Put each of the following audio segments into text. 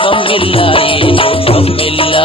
ಕಮ್ಮಿಲ್ಲ ಏನು ಕಮ್ಮಿಲ್ಲ.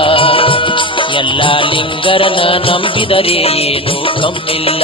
ಎಲ್ಲ ಲಿಂಗರನ ನಂಬಿದರೆ ಏನು ಕಮ್ಮಿಲ್ಲ.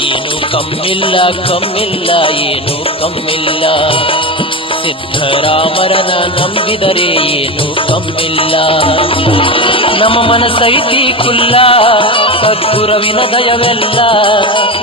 ಏನು ಕಮ್ಮಿಲ್ಲ ಕಮ್ಮಿಲ್ಲ ಏನು ಕಮ್ಮಿಲ್ಲ. ಸಿದ್ಧರಾಮರನ ನಂಬಿದರೆ ಏನು ಕಮ್ಮಿಲ್ಲ. ನಮ್ಮ ಮನಸೈತಿ ಕುಲ್ಲ ಸದ್ಗುರುವಿನ ದಯವೆಲ್ಲ.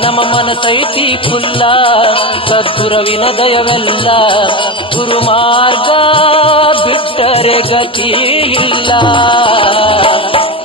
ನಮ್ಮ ಮನಸೈತಿ ಕುಲ್ಲ ಸದ್ಗುರುವಿನ ದಯವೆಲ್ಲ. ಗುರು ಮಾರ್ಗ ಬಿಟ್ಟರೆ ಗತಿ ಇಲ್ಲ.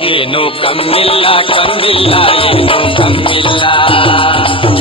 ಏನು ಕಮ್ಮಿಲ್ಲ ಕಮ್ಮಿಲ್ಲ ಏನು ಕಮ್ಮಿಲ್ಲ.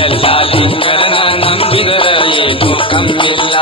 ಎಲ್ಲ ಲಿಂಗರನ ನಂಬಿದರ ಏನು ಕಮ್ಮಿಲ್ಲ.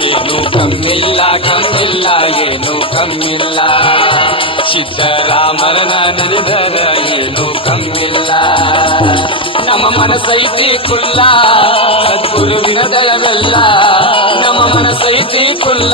ಏನು ಕಮ್ಮಿಲ್ಲ ಕಮ್ಮಿಲ್ಲ ಏನು ಕಮ್ಮಿಲ್ಲ. ಸಿದ್ಧರಾಮರನ ನಡೆದರ ಏನು ಕಮ್ಮಿಲ್ಲ. ನಮ್ಮ ಮನಸೈತಿ ಕುಲ್ಲ ಸದ್ಗುರುವಿನ ದಯವೆಲ್ಲ. ನಮ್ಮ ಮನಸೈತಿ ಕುಲ್ಲ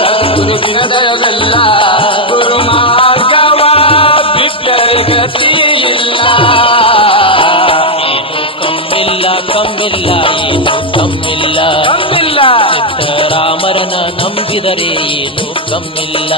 ಸದ್ಗುರುವಿನ ದಯವೆಲ್ಲ. ಗುರು ಮಾರ್ಗವ ಬಿಟ್ಟರೆ ಗತಿ ಇಲ್ಲ. ಏನು ಕಮ್ಮಿಲ್ಲ ಕಮ್ಮಿಲ್ಲ ಏನು ಕಮ್ಮಿಲ್ಲ. ಕಮ್ಮಿಲ್ಲ. ಸಿದ್ಧರಾಮರನ ನಂಬಿದರೆ ಏನು ಕಮ್ಮಿಲ್ಲ.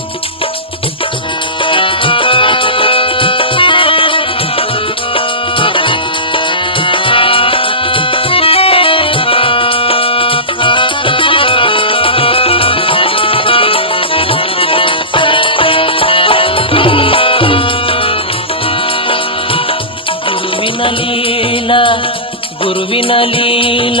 ಗುರುವಿನ ಲೀಲ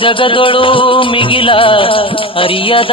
ಜಗದೊಳು ಮಿಗಿಲ. ಅರಿಯದ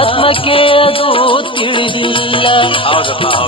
ಆತ್ಮಕ್ಕೆ ಅದು ತಿಳಿದಿಲ್ಲ.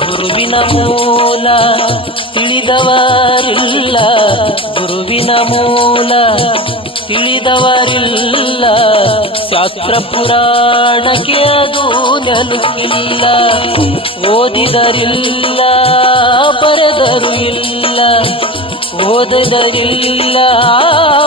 ಗುರುವಿನ ಮೂಲ ತಿಳಿದವರಿಲ್ಲ. ಗುರುವಿನ ಮೂಲ ತಿಳಿದವರಿಲ್ಲ. ಶಾಸ್ತ್ರ ಪುರಾಣಕ್ಕೆ ಅದು ನೆಲುಕಿಲ್ಲ. ಓದಿದರಿಲ್ಲ ಬರೆದರು ಇಲ್ಲ. ಓದದರಿಲ್ಲ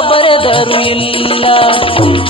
ಬರೆದರು ಇಲ್ಲ.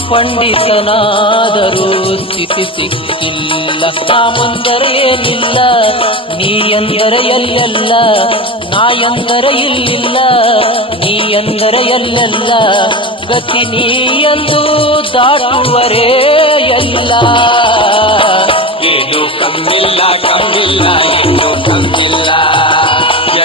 ಪಂಡಿತನಾದರೂ ಸ್ಥಿತಿ ಸಿಕ್ಕಿಲ್ಲ. ನಾ ಮುಂದರೆ ಏನಿಲ್ಲ ನೀ ಎಂದರೆ ಎಲ್ಲೆಲ್ಲ. ನಾ ಎಂದರೆ ಇಲ್ಲಿಲ್ಲ ನೀ ಎಂದರೆ ಎಲ್ಲೆಲ್ಲ. ಗತಿ ನೀ ಎಂದು ದಾಟುವರೇ ಎಲ್ಲ. ಏನು ಕಮ್ಮಿಲ್ಲ ಕಮ್ಮಿಲ್ಲ ಏನು ಕಮ್ಮಿಲ್ಲ.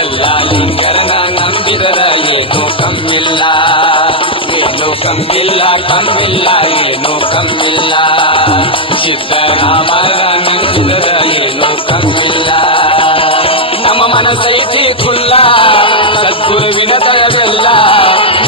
ಎಲ್ಲ ಲಿಂಗರನ ನಂಬಿದರ ಏನು ಕಮ್ಮಿಲ್ಲ. ಏನು ಕಮ್ಮಿಲ್ಲ ಕಮ್ಮಿಲ್ಲ ಏನು ಕಮ್ಮಿಲ್ಲ. ಸಿದ್ಧರಾಮರ ನಂಬಿದರ ಏನು ಕಮ್ಮಿಲ್ಲ. ನಮ್ಮ ಮನಸೈತಿ ಕುಲ್ಲ ಸದ್ಗುರುವಿನ ದಯವೆಲ್ಲ.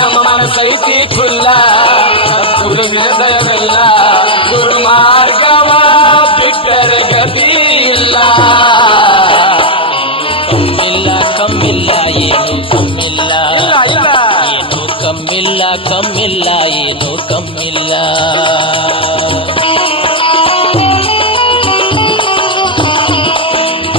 ನಮ್ಮ ಮನಸೈತಿ ಕುಲ್ಲ ಸದ್ಗುರುವಿನ ದಯವೆಲ್ಲ. ಗುರು ಮಾರ್ಗವ ಬಿಟ್ಟರೆ ಗತಿ ಇಲ್ಲ. ಕಮ್ಮಿಲ್ಲ ಕಮ್ಮಿಲ್ಲ ಏನು ಕಮ್ಮಿಲ್ಲ. ಏನು ಕಮ್ಮಿಲ್ಲ ಕಮ್ಮಿಲ್ಲ ಏನು ಕಮ್ಮಿಲ್ಲ.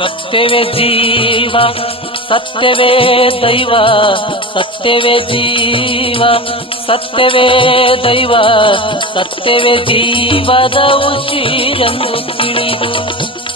ಸತ್ಯವೇ ಜೀವ ಸತ್ಯವೇ ದೈವ. ಸತ್ಯವೇ ಜೀವ ಸತ್ಯವೇ ದೈವ. ಸತ್ಯವೇ ಜೀವದ ಉಸಿರೆಂದು ತಿಳಿದು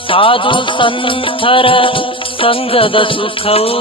ಸಾಧು ಸಂತರ ಸಂಘದ ಸುಖವು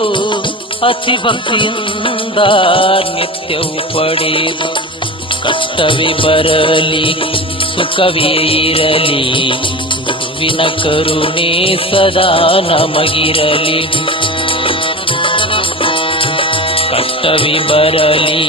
ಅತಿ ಭಕ್ತಿಯಿಂದ ನಿತ್ಯವೂ ಪಡೆದು. ಕಷ್ಟವೇ ಬರಲಿ ಸುಖವೇ ಇರಲಿ ಗುರುವಿನ ಕರುಣೆ ಸದಾ ನಮಗಿರಲಿ. ಕಷ್ಟವೇ ಬರಲಿ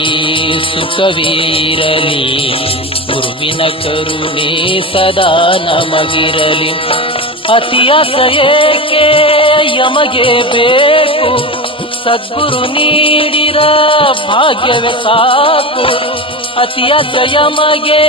ಸುಖವೇ ಇರಲಿ ಗುರುವಿನ ಕರುಣೆ ಸದಾ ನಮಗಿರಲಿ. ಅತಿಯಾಸ ಏಕೆ ಯಮಗೆ ಬೇಕು. ಸದ್ಗುರು ನೀಡಿದ ಭಾಗ್ಯವೇ ಸಾಕು. ಅತಿಯಾಸ ಯಮಗೆ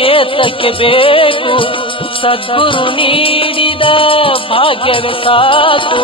ಏತಕ್ಕೆ ಬೇಕು. ಸದ್ಗುರು ನೀಡಿದ ಭಾಗ್ಯವೇ ಸಾಕು.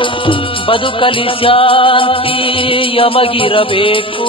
ಬದುಕಲಿ ಶಾಂತಿ ಯಮಗಿರಬೇಕು.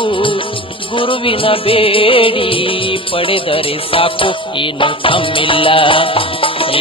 ಗುರುವಿನ ಬೇಡಿ ಪಡೆದರೆ ಸಾಕು, ಏನು ಕಮ್ಮಿಲ್ಲ.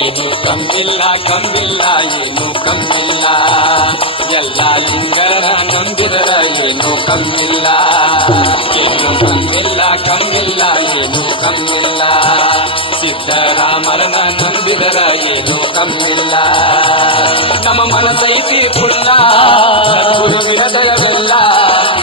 ಏನು ಕಮ್ಮಿಲ್ಲ ಕಮ್ಮಿಲ್ಲ ಏನು ಕಮ್ಮಿಲ್ಲ, ಎಲ್ಲ ಲಿಂಗರ ನಂಬಿದರ ಏನು ಕಮ್ಮಿಲ್ಲ. ಏನು ಕಮ್ಮಿಲ್ಲ ಕಮ್ಮಿಲ್ಲ ಏನು ಕಮ್ಮಿಲ್ಲ, ಸಿದ್ದರಾಮರನ ನಂಬಿದರ ಏನು ಕಮ್ಮಿಲ್ಲ. ನಮ್ಮ ಮನಸೈತಿ ಫುಲ್ಲ ಸದ್ಗುರುವಿನ ದಯವೆಲ್ಲ,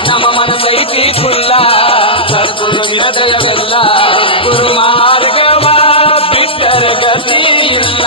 ನಮ್ಮ ಮನಸೈತಿ ಫುಲ್ಲ ಸದ್ಗುರುವಿನ ದಯವೆಲ್ಲ. ಗುರು ಮಾರ್ಗವ ಬಿಟ್ಟರ ಗತಿ ಇಲ್ಲ.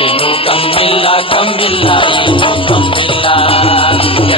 ಏನು ಕಮ್ಮಿಲ್ಲ ಕಮ್ಮಿಲ್ಲ ಏನು ಕಮ್ಮಿಲ್ಲ,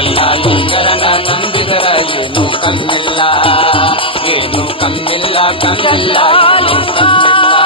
ಎಲ್ಲ ಲಿಂಗರನ ನಂಬಿದರ ಏನು ಕಮ್ಮಿಲ್ಲ. ಏನು ಕಮ್ಮಿಲ್ಲ ಕಮ್ಮಿಲ್ಲ ಏನು ಕಮ್ಮಿಲ್ಲ,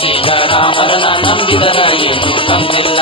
ಸಿದ್ದರಾಮರನ ನಂಬಿದರ ಏನು ಕಮ್ಮಿಲ್ಲ.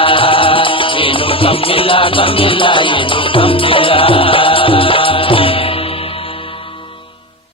ಏನು ಕಮ್ಮಿಲ್ಲ ಕಮ್ಮಿಲ್ಲ ಏನು ಕಮ್ಮಿಲ್ಲ.